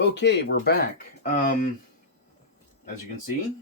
Okay, we're back. As you can see,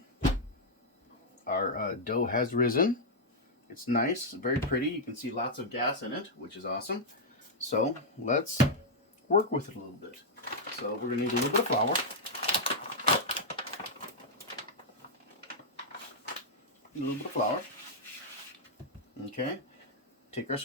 our dough has risen. It's nice, very pretty. You can see lots of gas in it, which is awesome. So let's work with it a little bit. So we're gonna need a little bit of flour. A little bit of flour. Okay. Take our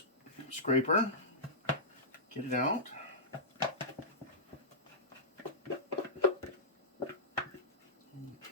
scraper, get it out.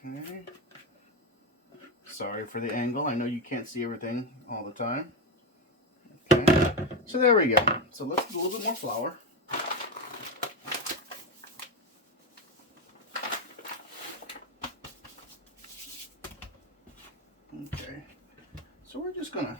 Okay. Sorry for the angle. I know you can't see everything all the time. Okay. So there we go. So let's do a little bit more flour. Okay. So we're just gonna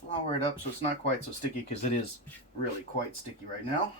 flour it up so it's not quite so sticky, because it is really quite sticky right now.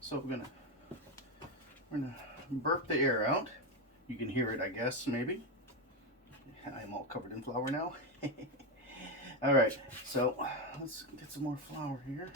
So we're gonna burp the air out. You can hear it, I guess, maybe. I'm all covered in flour now. All right, so let's get some more flour here.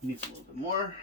Needs a little bit more.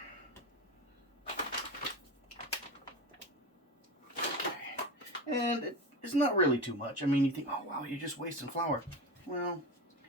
Okay. And it's not really too much. I mean, you think, oh wow, you're just wasting flour. Well,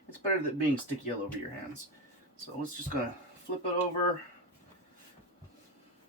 it's better than being sticky all over your hands. So let's just gonna flip it over,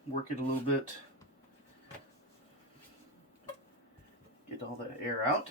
work it a little bit. Get all that air out.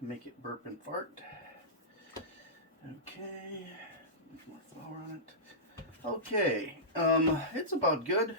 Make it burp and fart. Okay. More flour on it. Okay. It's about good.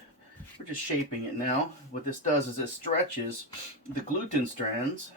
We're just shaping it now. What this does is it stretches the gluten strands,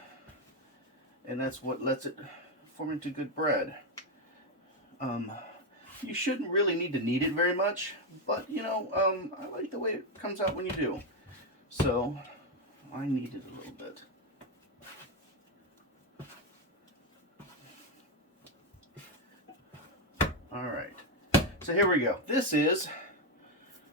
and that's what lets it form into good bread. You shouldn't really need to knead it very much, but you know, I like the way it comes out when you do. So I knead it a little bit. All right. So here we go. This is,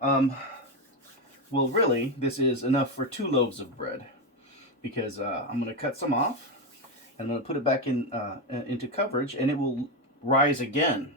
well, really, this is enough for 2 loaves of bread, because I'm going to cut some off, and I'm going to put it back in into coverage, and it will rise again.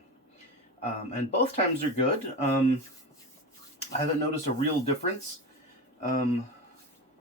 And both times are good. I haven't noticed a real difference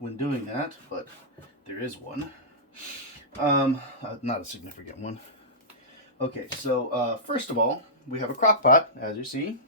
when doing that, but there is one. Not a significant one. Okay, so first of all, we have a crock pot, as you see.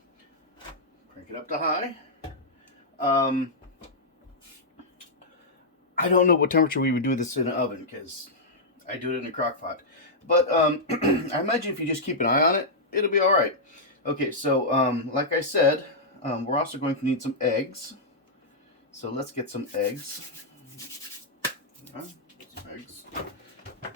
Crank it up to high. I don't know what temperature we would do this in an oven, because I do it in a crock pot. But I imagine if you just keep an eye on it, it'll be all right. Okay, so like I said, we're also going to need some eggs. So let's get some eggs. Yeah, some eggs.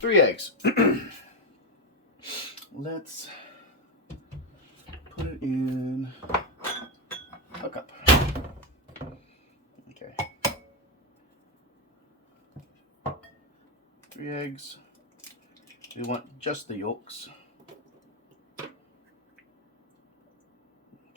3 eggs. Let's put it in a cup. Okay. 3 eggs. We want just the yolks.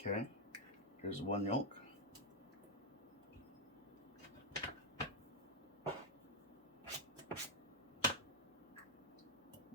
Okay. Here's 1 yolk.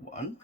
One.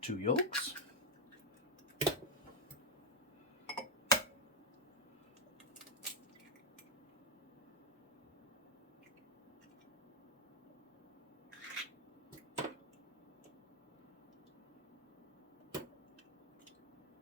2 yolks.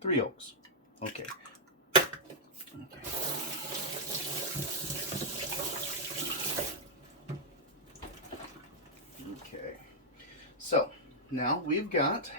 3 yolks. Okay. Okay. So now we've got.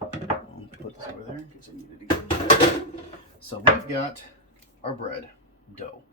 I'll put this over there in case I need it again. So we've got our bread dough.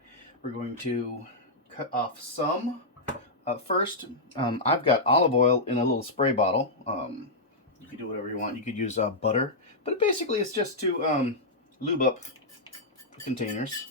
We're going to cut off some. First, I've got olive oil in a little spray bottle. You could do whatever you want. You could use butter, but basically it's just to lube up the containers,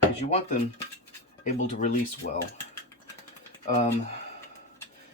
because you want them able to release well.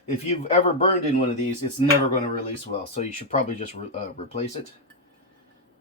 if you've ever burned in one of these, it's never going to release well. So you should probably just replace it.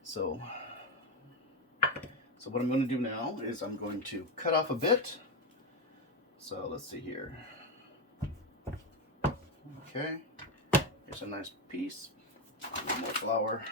So what I'm going to do now is I'm going to cut off a bit. So let's see here. Okay, here's a nice piece. A little more flour.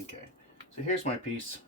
Okay, so here's my piece,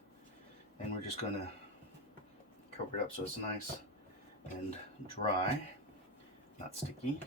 and we're just going to cover it up so it's nice and dry, not sticky.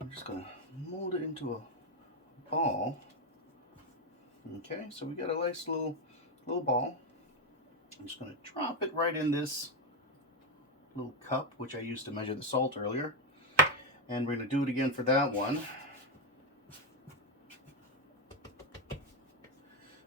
I'm just going to mold it into a ball. Okay, so we got a nice little ball. I'm just going to drop it right in this little cup, which I used to measure the salt earlier. And we're going to do it again for that one.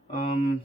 Okay.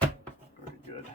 Very good.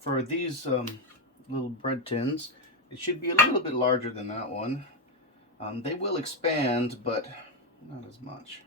For these little bread tins, it should be a little bit larger than that one. They will expand, but not as much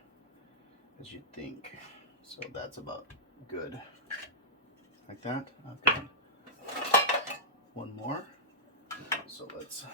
as you'd think. So that's about good. Like that. I've got one more. So let's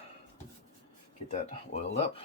get that oiled up.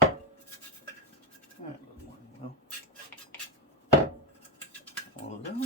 All right, a little more oil. Oil it up.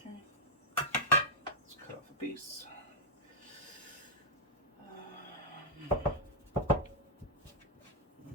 Okay. Let's cut off a piece.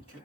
Okay.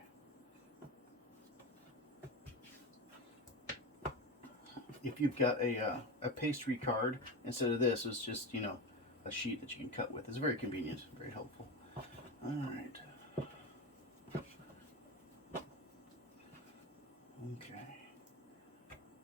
If you've got a pastry card, instead of this, it's just, you know, a sheet that you can cut with. It's very convenient, very helpful. All right. Okay.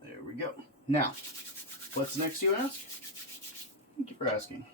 There we go. Now, what's next, you ask? Thank you for asking.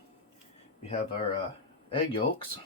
We have our egg yolks,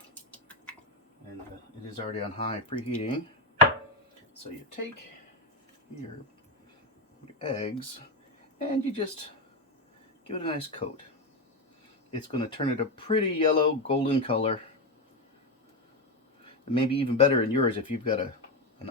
and it is already on high preheating. So you take your eggs and you just give it a nice coat. It's going to turn it a pretty yellow golden color. And maybe even better in yours if you've got an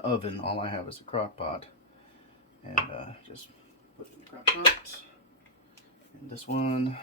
oven. All I have is a crock pot. And just put it in the crock pot. And this one,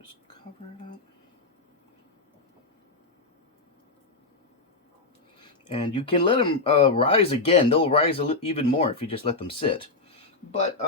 just cover it up. And you can let them rise again. They'll rise even more if you just let them sit. But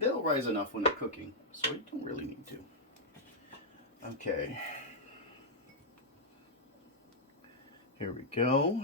they'll rise enough when they're cooking, so you don't really need to. Okay. Here we go.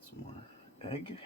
Some more egg.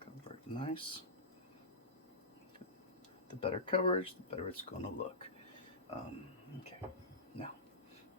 Cover it nice. The better coverage, the better it's going to look. Okay. Now,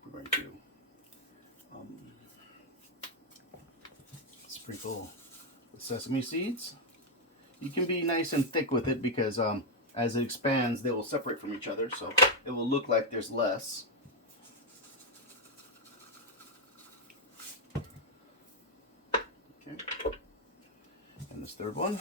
we're going to sprinkle the sesame seeds. You can be nice and thick with it because as it expands, they will separate from each other, so it will look like there's less. Okay. And this third one.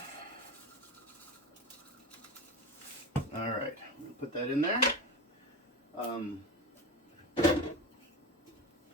All right, I'm gonna put that in there.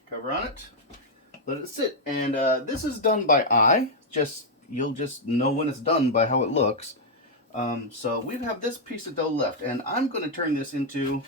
Cover on it. Let it sit. And this is done by eye. You'll just know when it's done by how it looks. So we have this piece of dough left, and I'm going to turn this into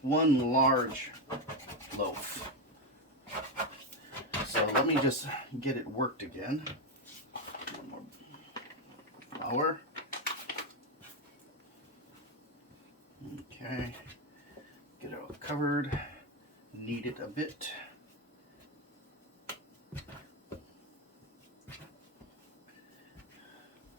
one large loaf. So let me just get it worked again. One more flour. Okay. Get it all covered. Knead it a bit.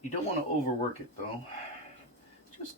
You don't want to overwork it though. Just,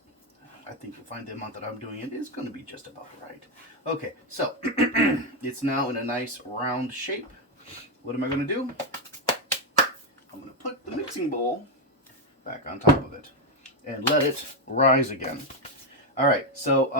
I think you'll find the amount that I'm doing it is going to be just about right. Okay, so it's now in a nice round shape. What am I going to do? I'm going to put the mixing bowl back on top of it and let it rise again. All right, so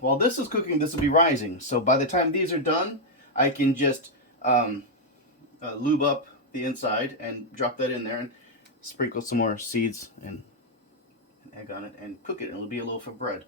while this is cooking, this will be rising. So by the time these are done, I can just lube up the inside and drop that in there and sprinkle some more seeds and egg on it, and cook it. It'll be a loaf of bread.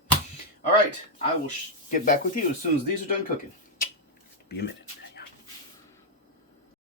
All right, I will get back with you as soon as these are done cooking. Be a minute.